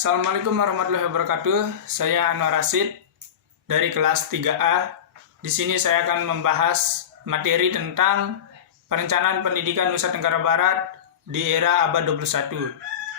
Assalamualaikum warahmatullahi wabarakatuh. Saya Anwar Rasid dari kelas 3A. Di sini saya akan membahas materi tentang perencanaan pendidikan Nusa Tenggara Barat di era abad 21.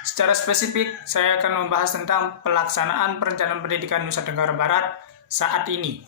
Secara spesifik, saya akan membahas tentang pelaksanaan perencanaan pendidikan Nusa Tenggara Barat saat ini.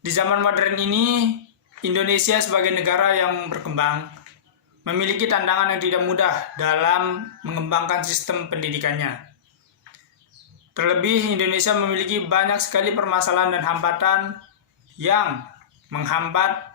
Di zaman modern ini, Indonesia sebagai negara yang berkembang memiliki tantangan yang tidak mudah dalam mengembangkan sistem pendidikannya. Terlebih, Indonesia memiliki banyak sekali permasalahan dan hambatan yang menghambat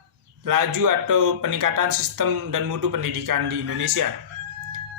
laju atau peningkatan sistem dan mutu pendidikan di Indonesia.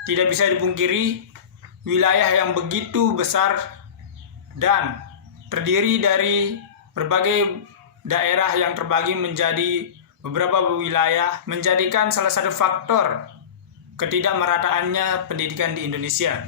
Tidak bisa dipungkiri, wilayah yang begitu besar dan terdiri dari berbagai daerah yang terbagi menjadi beberapa wilayah menjadikan salah satu faktor ketidakmerataannya pendidikan di Indonesia.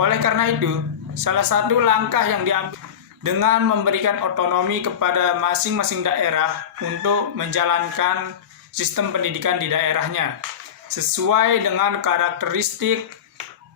Oleh karena itu, salah satu langkah yang diambil dengan memberikan otonomi kepada masing-masing daerah untuk menjalankan sistem pendidikan di daerahnya sesuai dengan karakteristik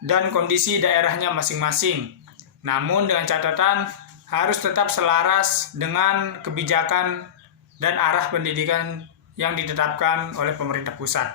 dan kondisi daerahnya masing-masing. Namun dengan catatan harus tetap selaras dengan kebijakan dan arah pendidikan yang ditetapkan oleh pemerintah pusat.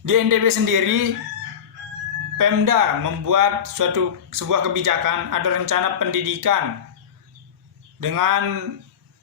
Di NTB sendiri, Pemda membuat sebuah kebijakan, ada rencana pendidikan dengan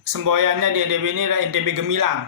semboyannya di NTB ini adalah NTB Gemilang.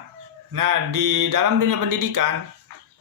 Nah, di dalam dunia pendidikan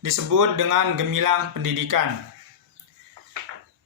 disebut dengan Gemilang Pendidikan.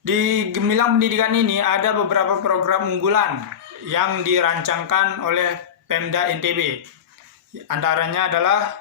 Di Gemilang Pendidikan ini ada beberapa program unggulan yang dirancangkan oleh Pemda NTB. Antaranya adalah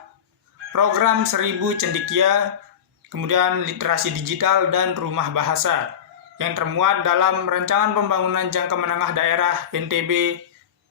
program 1000 Cendekia, kemudian literasi digital dan rumah bahasa yang termuat dalam Rancangan Pembangunan Jangka Menengah Daerah NTB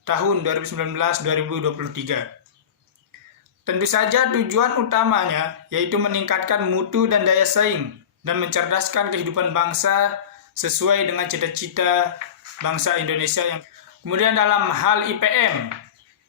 tahun 2019-2023. Tentu saja tujuan utamanya yaitu meningkatkan mutu dan daya saing dan mencerdaskan kehidupan bangsa sesuai dengan cita-cita bangsa Indonesia yang. Kemudian dalam hal IPM,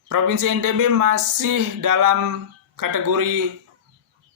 Provinsi NTB masih dalam kategori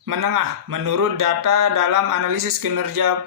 menengah menurut data dalam analisis kinerja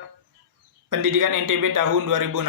pendidikan NTB tahun 2016.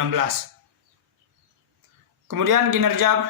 Kemudian kinerja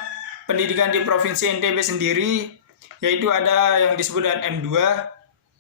pendidikan di Provinsi NTB sendiri, yaitu ada yang disebut dengan M2,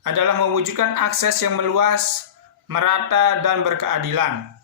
adalah mewujudkan akses yang meluas, merata, dan berkeadilan.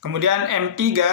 Kemudian M3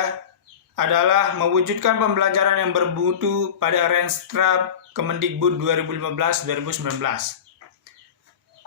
adalah mewujudkan pembelajaran yang bermutu pada Renstrap Kemendikbud 2015-2019.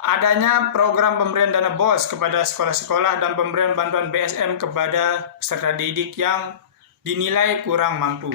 Adanya program pemberian dana BOS kepada sekolah-sekolah dan pemberian bantuan BSM kepada peserta didik yang dinilai kurang mampu.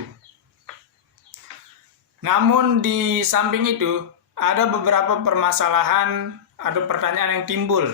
Namun di samping itu, ada beberapa permasalahan atau pertanyaan yang timbul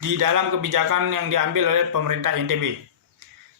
di dalam kebijakan yang diambil oleh pemerintah NTB.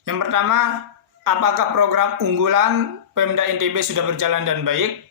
Yang pertama, apakah program unggulan Pemda NTB sudah berjalan dan baik?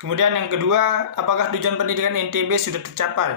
Kemudian yang kedua, apakah tujuan pendidikan NTB sudah tercapai?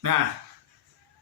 Nah,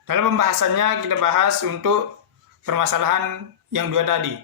dalam pembahasannya kita bahas untuk permasalahan yang dua tadi.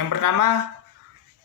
Yang pertama,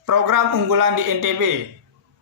program unggulan di NTB,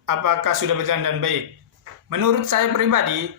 apakah sudah berjalan dan baik? Menurut saya pribadi,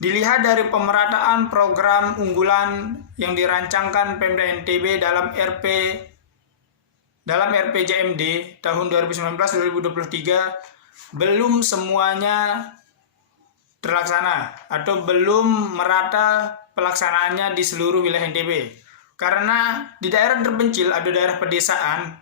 dilihat dari pemerataan program unggulan yang dirancangkan Pemda NTB dalam RPJMD tahun 2019-2023 belum semuanya terlaksana atau belum merata pelaksanaannya di seluruh wilayah NTB. Karena di daerah terpencil atau daerah pedesaan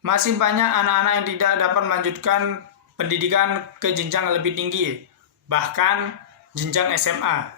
masih banyak anak-anak yang tidak dapat melanjutkan pendidikan ke jenjang lebih tinggi, bahkan jenjang SMA.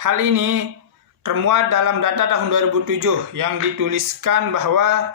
Hal ini termuat dalam data tahun 2007 yang dituliskan bahwa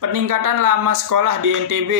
peningkatan lama sekolah di NTB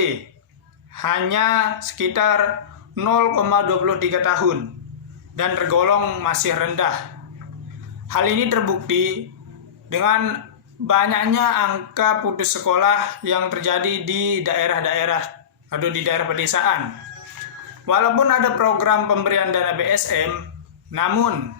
hanya sekitar 0,23 tahun dan tergolong masih rendah. Hal ini terbukti dengan banyaknya angka putus sekolah yang terjadi di daerah-daerah atau di daerah pedesaan. Walaupun ada program pemberian dana BSM, namun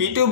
itu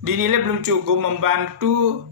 dinilai belum cukup membantu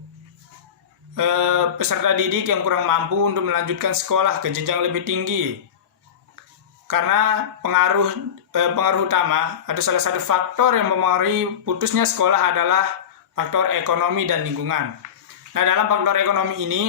peserta didik yang kurang mampu untuk melanjutkan sekolah ke jenjang lebih tinggi. karena pengaruh utama atau salah satu faktor yang mempengaruhi putusnya sekolah adalah faktor ekonomi dan lingkungan. Nah, dalam faktor ekonomi ini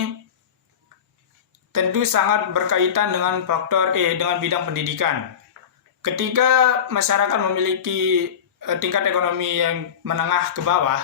tentu sangat berkaitan dengan dengan bidang pendidikan. Ketika masyarakat memiliki tingkat ekonomi yang menengah ke bawah,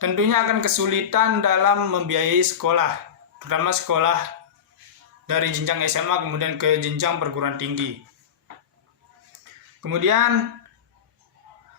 tentunya akan kesulitan dalam membiayai sekolah, terutama sekolah dari jenjang SMA kemudian ke jenjang perguruan tinggi. Kemudian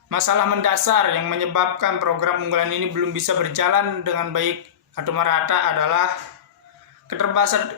masalah mendasar yang menyebabkan program unggulan ini belum bisa berjalan dengan baik atau merata adalah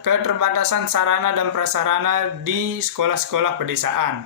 keterbatasan sarana dan prasarana di sekolah-sekolah pedesaan.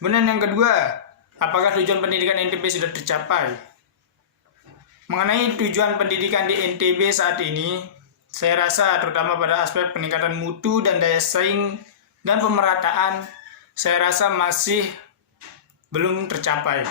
Kemudian yang kedua, apakah tujuan pendidikan NTB sudah tercapai? Mengenai tujuan pendidikan di NTB saat ini, saya rasa terutama pada aspek peningkatan mutu dan daya saing dan pemerataan, saya rasa masih belum tercapai.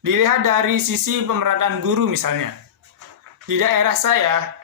Dilihat dari sisi pemerataan guru misalnya, di daerah saya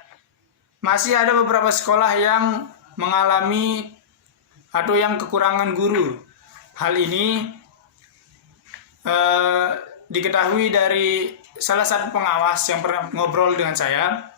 masih ada beberapa sekolah yang mengalami atau yang kekurangan guru. Hal ini diketahui dari salah satu pengawas yang pernah ngobrol dengan saya.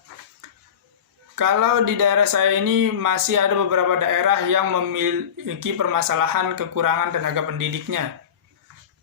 Kalau di daerah saya ini masih ada beberapa daerah yang memiliki permasalahan kekurangan tenaga pendidiknya.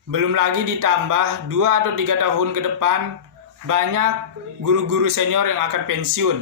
Belum lagi ditambah 2 atau 3 tahun ke depan banyak guru-guru senior yang akan pensiun.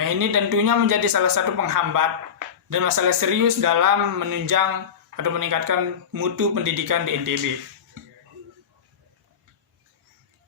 Nah, ini tentunya menjadi salah satu penghambat dan masalah serius dalam menunjang atau meningkatkan mutu pendidikan di NTB.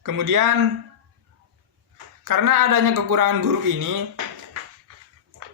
Kemudian, karena adanya kekurangan guru ini,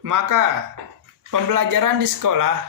maka pembelajaran di sekolah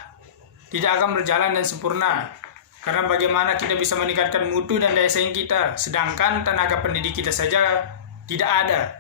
tidak akan berjalan dan sempurna. Karena bagaimana kita bisa meningkatkan mutu dan daya saing kita, sedangkan tenaga pendidik kita saja tidak ada.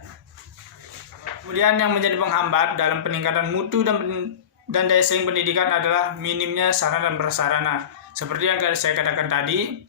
Kemudian yang menjadi penghambat dalam peningkatan mutu dan daya saing pendidikan adalah minimnya sarana dan prasarana. Seperti yang saya katakan tadi,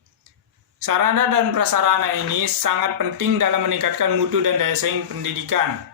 sarana dan prasarana ini sangat penting dalam meningkatkan mutu dan daya saing pendidikan.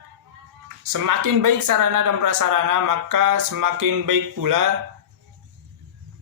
Semakin baik sarana dan prasarana, maka semakin baik pula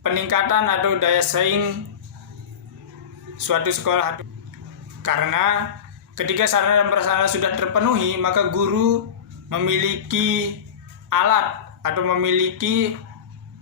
peningkatan atau daya saing suatu sekolah. Karena ketika sarana dan prasarana sudah terpenuhi, maka guru memiliki alat atau memiliki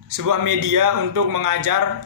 sebuah media untuk mengajar,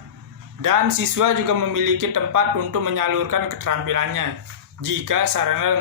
dan siswa juga memiliki tempat untuk menyalurkan keterampilannya jika sarana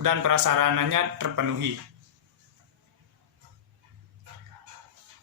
dan prasarananya terpenuhi.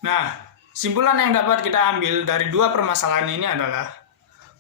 Nah, simpulan yang dapat kita ambil dari 2 permasalahan ini adalah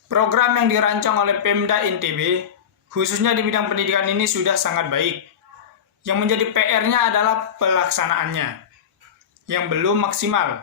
program yang dirancang oleh Pemda NTB, khususnya di bidang pendidikan ini sudah sangat baik. Yang menjadi PR-nya adalah pelaksanaannya, yang belum maksimal.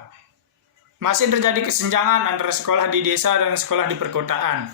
Masih terjadi kesenjangan antara sekolah di desa dan sekolah di perkotaan.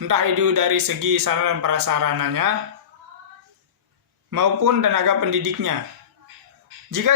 Entah itu dari segi sarana dan prasarananya, maupun tenaga pendidiknya. Jika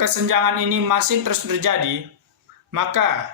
kesenjangan ini masih terus terjadi, maka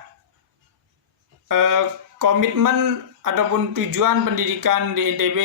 komitmen ataupun tujuan pendidikan di NTB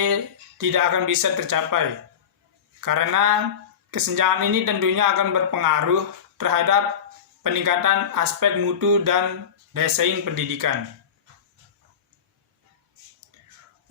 tidak akan bisa tercapai. Karena kesenjangan ini tentunya akan berpengaruh terhadap peningkatan aspek mutu dan daya saing pendidikan.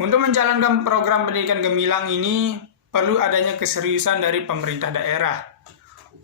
Untuk menjalankan program pendidikan gemilang ini, perlu adanya keseriusan dari pemerintah daerah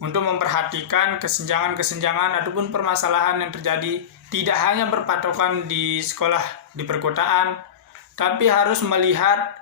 untuk memperhatikan kesenjangan-kesenjangan ataupun permasalahan yang terjadi, tidak hanya berpatokan di sekolah di perkotaan, tapi harus melihat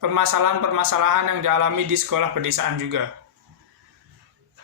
permasalahan-permasalahan yang dialami di sekolah pedesaan juga.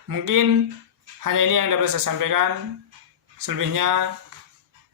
Mungkin hanya ini yang dapat saya sampaikan. Selebihnya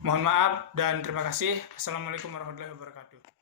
mohon maaf dan terima kasih. Assalamualaikum warahmatullahi wabarakatuh.